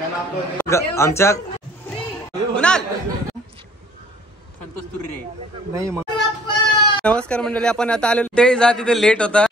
आमच्या नमस्कार मंडळी, आपण आता आलेलो ते जा तिथे लेट होता.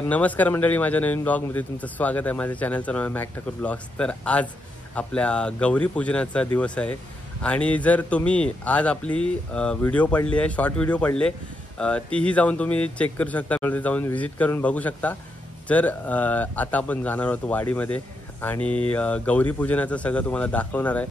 नमस्कार मंडळी, माझ्या नवीन ब्लॉगमध्ये तुमचं स्वागत आहे. माझ्या चॅनलचं नाव आहे मॅक ठाकूर ब्लॉग्स. तर आज आपल्या गौरी पूजनाचा दिवस आहे आणि जर तुम्ही आज आपली व्हिडिओ पडली आहे, शॉर्ट व्हिडिओ पडले, तीही जाऊन तुम्ही चेक करू शकता, जाऊन व्हिजिट करून बघू शकता. तर आता आपण जाणार आहोत वाडीमध्ये आणि गौरी पूजनाचं सगळं तुम्हाला दाखवणार आहे.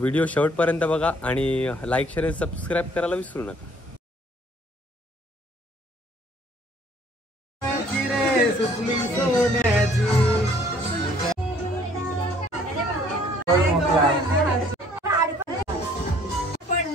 व्हिडिओ शेवटपर्यंत बघा आणि लाईक, शेअर, सबस्क्राईब करायला विसरू नका.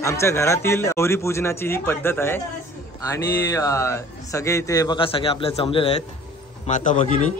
आमच्या घरातील गौरी पूजनाची ही पद्धत आहे आणि सगळे इथे बघा, सगळे आपल्या जमलेले आहेत माता भगिनी.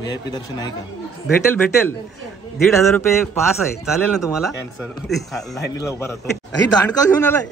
VIP दर्शन आहे का? भेटेल 1,500 रुपये पास आहे, चालेल ना तुम्हाला? कॅन्सल. लाईनीला उभा राहतो. ही दांडका घेऊन आलाय.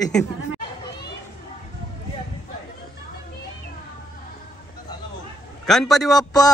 गणपती बाप्पा.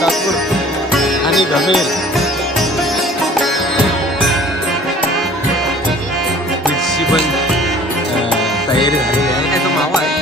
ठाकूर आणि घमेल पीठची पण तयारी झालेली आहे. त्याचा मावा आहे.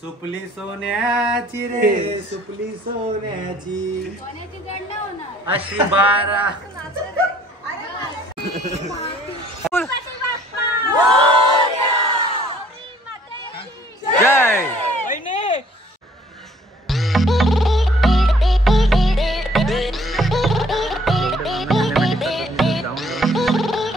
सुपली सोन्याची रे, सुपली सोन्याची अशी बारा. जय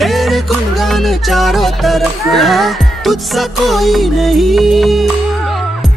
तेरे गुणगान चारों तरफ है, तुझसा कोई नहीं.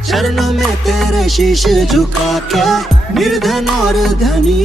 चरणों में तेरे शीश झुका के निर्धन और धनी.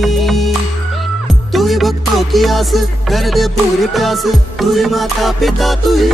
तू ही भक्तों की आस, कर दे पूरी प्यास. तू ही माता पिता, तू ही.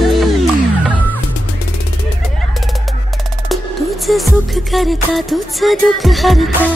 तुझ सुख करता, तुझ दुख हरता,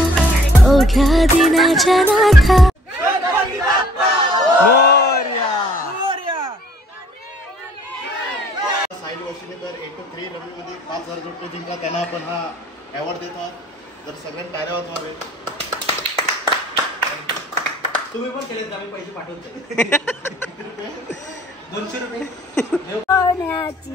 ओघ्या दिनाच्या नाथा. साहिल वशीने तर 83 रवीमध्ये 5,000 रुपये जिंकला, त्यांना आपण हा अवॉर्ड देतो आहोत. तर सगळ्यांनी टाळ्या वाजवावे. तुम्ही पण केले, आम्ही पैसे पाठवतो. 200 रुपये.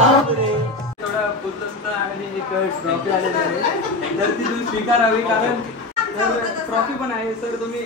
ट्रॉफी आलेली आहे तर ती तुम्ही स्वीकारावी कारण ट्रॉफी पण आहे सर तुम्ही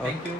थँक्यू.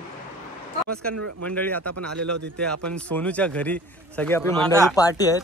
नमस्कार मंडळी, आता आपण आलेलो आहोत इथे आपण सोनूच्या घरी. सगळी आपली मंडळी पार्टी आहेत.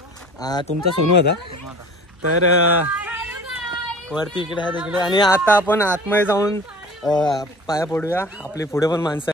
तुमचा सोनू होता तर वरती इकडे आहे तिकडे. आणि आता आपण आतमध्ये जाऊन पाया पडूया. आपली पुढे पण माणसं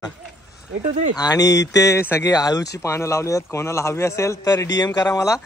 आणि इथे सगळी आळूची पानं लावली आहेत. कोणाला हवी असेल तर DM करा मला.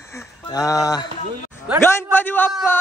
गणपती बाप्पा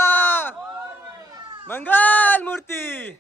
मंगल मूर्ती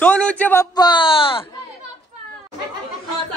सोनूचे बाप्पा.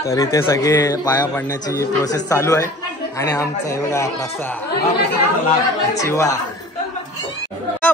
तर इथे सगळे पाया पडण्याची प्रोसेस चालू आहे. आणि आमचा हे बघा प्रसाद चिवा.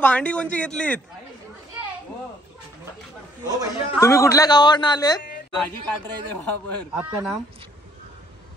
भांडी कोणची घेतलीत? तुम्ही कुठल्या गावावरून आले? भाजी काट रहे थे वहाँ पर. आपका नाम?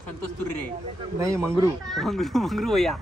संतोष तुर्रे. नहीं, मंगरू. मंगरू भैया.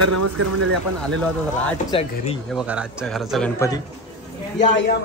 तर नमस्कार मंडळी, आपण आलेलो आहोत राजच्या घरी. हे बघा राजच्या घराचा गणपती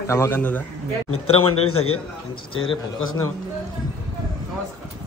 रमाकांत दादा मित्र मंडळी सगळे. त्यांचे चेहरे फोकस नाही.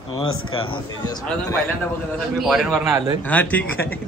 नमस्कार. पहिल्यांदा बघत असाल मी फॉरेन वरनं आलोय. हा ठीक आहे.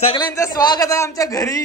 सगळ्यांचं स्वागत आहे आमच्या घरी.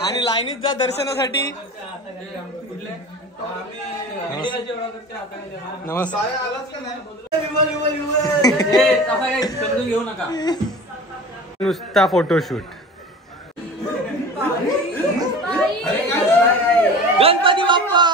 आणि लाईनीत जा दर्शनासाठी. नमस्कार. समजून घेऊ नका. नुसता फोटोशूट. गणपती बाप्पा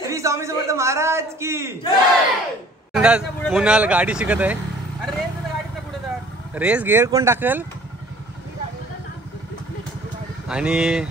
श्री स्वामी समर्थ महाराज की जय. मुनाल गाडी शिकत आहे. रेस गेअर कोण टाकल? आणि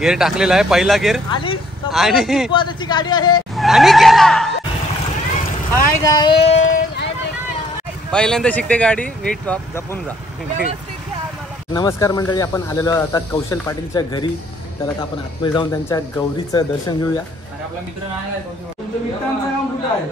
गेअर टाकलेला आहे पहिला गेअर. आणि गाडी आहे आणि केला. पहिल्यांदा शिकते गाडी. नीट जपून जा. नमस्कार मंडळी, आपण आलेलो आता कौशल पाटीलच्या घरी. तर आता आपण आतमध्ये जाऊन त्यांच्या गौरीचं दर्शन घेऊया. आपला मित्र नाही आहे. तुमच्या मित्रांचं नाव कुठं आहे?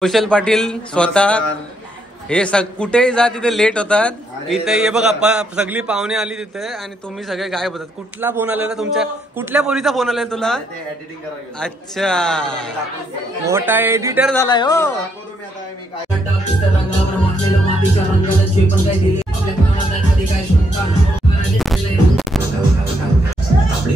कौशल पाटील स्वतः हे कुठेही जा तिथे लेट होतात. इथे ये बघा सगळी पाहुणे आली तिथे आणि तुम्ही सगळे गायब होतात. कुठला फोन आलेला तुमच्या? कुठल्या पोरीचा फोन आलेला तुला? अच्छा, मोठा एडिटर झालाय हो.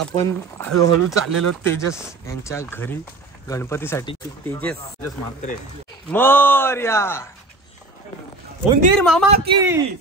आपण हळूहळू चाललेलो तेजस यांच्या घरी गणपतीसाठी. तेजस म्हात्रे मोरया उंदीर मामा की.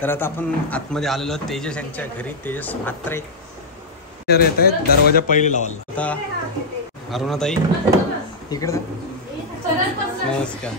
तर आता आपण आतमध्ये आलेलो तेजस यांच्या घरी. तेजस म्हात्रे येत आहेत. दरवाजा पहिले लावायला. आता अरुणाताई इकडे. नमस्कार.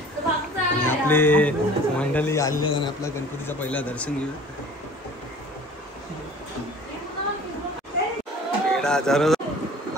आणि आपले मंडळी आलेले आणि आपल्या गणपतीचा पहिला दर्शन घेऊ.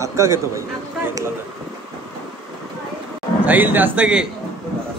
अक्का घेतो भाई. घेतला तर साहिल जास्त घे.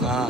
हा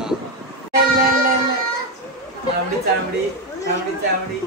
चांबडी चांबडी चांबडी चांबडी.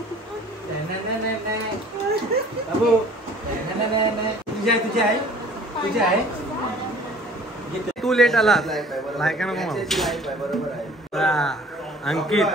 तुझी आहे तुझी आहे. तू लेट आला लायका नको. अंकित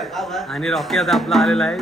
आणि रॉकी आता आपला आलेला आहे.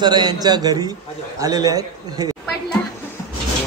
सर यांच्या घरी आलेले आहेत.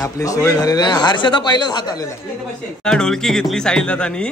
आपली सोय झालेली आहे. हर्षदा पहिलाच हात आलेला आहे. ढोलकी घेतली साहिल दादानी.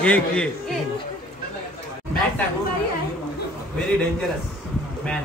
घे घे. Very dangerous man.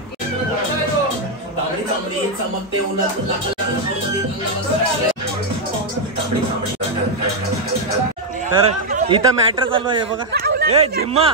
तर इथं मॅटर चालू आहे बघा. ए झिम्मा.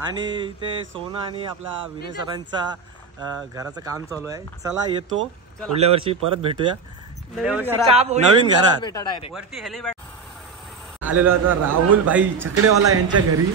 आणि इथे सोना आणि आपला विनय सरांचा घराचं काम चालू आहे. चला येतो पुढल्या वर्षी परत भेटूया नवीन घरात. आलेलो आता राहुल भाई छकडेवाला यांच्या घरी.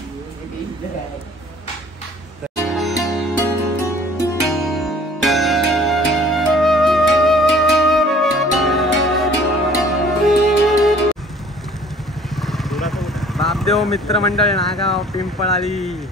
महादेव मित्रमंडळ नागाव पिंपळाली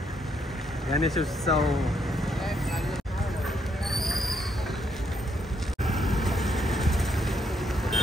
गणेश उत्सव.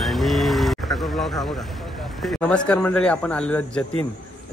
आणि ब्लॉग हा बघा. नमस्कार मंडळी, आपण आलेलो जतीन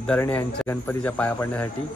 दरणे यांच्या गणपतीच्या पाया पडण्यासाठी.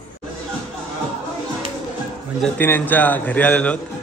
जतीन यांच्या घरी आलेलो आहोत.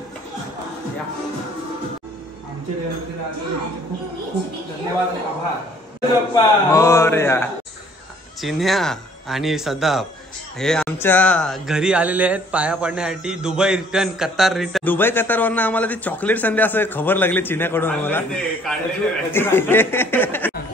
चिन्ह्या आणि सदाब हे आमच्या घरी आलेले आहेत पाया पडण्यासाठी. Dubai return, Qatar return. Dubai Qatar वरनं आम्हाला ते चॉकलेट संडे असं खबर लागली चिन्ह्याकडून आम्हाला.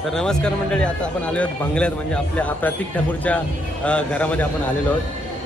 तर नमस्कार मंडळी, आता आपण आलो आहोत बंगल्यात, म्हणजे आपल्या प्रतीक ठाकूरच्या घरामध्ये आपण आलेलो आहोत.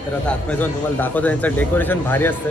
तर आता आतमध्ये जाऊन तुम्हाला दाखवतो. यांचं डेकोरेशन भारी असतं.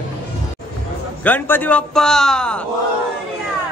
गणपती बाप्पा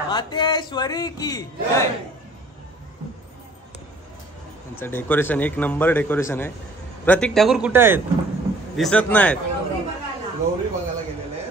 मातेश्वरी की जय. त्यांचं डेकोरेशन एक नंबर डेकोरेशन आहे. प्रतीक ठाकूर कुठे आहेत? दिसत नाहीत. गौरी बघायला गेलेले आहेत.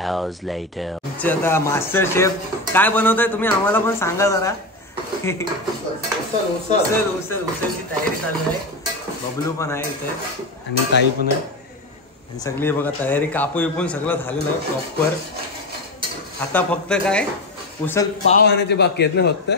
hours later. आता मास्टर शेफ काय बनवताय तुम्ही आम्हाला पण सांगा जरा. उसळची तयारी चालू आहे. बबलू पण आहे इथे आणि ताई पण आहे आणि सगळी बघा तयारी कापू विपून सगळं झालेलं आहे प्रॉपर. आता फक्त काय उसळ पाव आणायचे बाकी आहेत ना फक्त.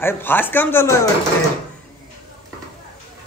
अरे फास्ट काम चालू आहे वाटते.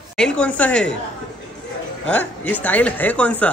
स्टाईल कोणता आहे हाँ? ये स्टाइल है कौन सा?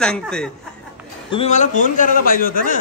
सांगते तुम्ही मला फोन करायला पाहिजे होता ना.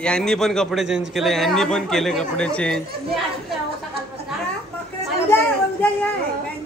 यांनी पण कपडे चेंज केले, यांनी पण केले कपडे चेंज.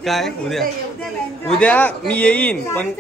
काय उद्या उद्या मी येईन पण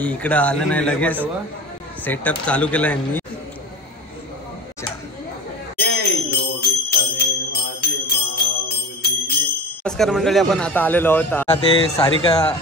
इकडं आलं नाही लगेच. सेटअप चालू केला यांनी. नमस्कार मंडळी, आपण आता आलेलो आहोत. आता ते सारिका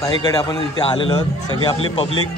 ताईकडे आपण इथे आलेलो आहोत. सगळी आपली पब्लिक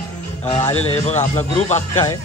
आलेले आहे बघा. आपला ग्रुप अख्खा आहे.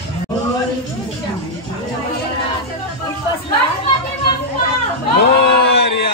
मोरया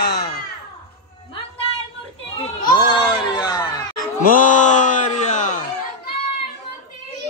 मोरया मोरया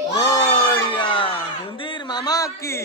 मोरया मंदिर मामा की.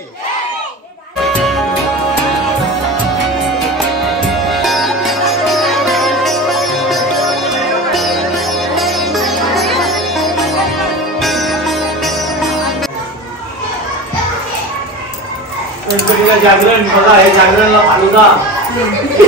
गणपतीला जागरण बघा, हे जागरणला फालुदा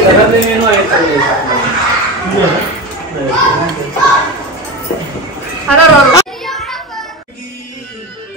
घरातले मेनू आहेत.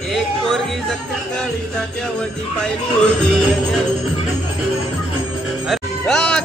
एक पोरगी सत्यावरती पाहिली होती.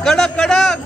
कडक कडक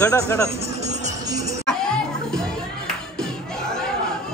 कडक कडक.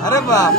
अरे बाप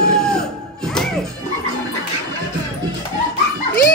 रे.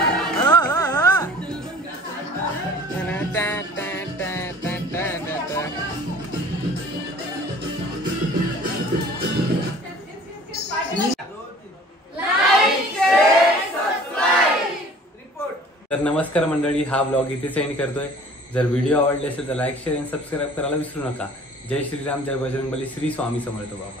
तर नमस्कार मंडळी, हा ब्लॉग इथेच एंड करतोय. जर व्हिडिओ आवडले असेल तर लाईक शेअर आणि सबस्क्राईब करायला विसरू नका. जय श्रीराम, जय बजरंगबली, श्री स्वामी समर्थ बाबा.